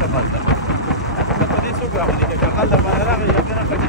سفر ده په دې څوک راغلی کې کال د باندې راغلی یقینا کړي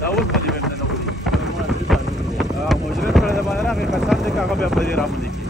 دا اول په دې باندې نه وړي مجرد پر د باندې راغلی قسم دې هغه بیا په دې راغلی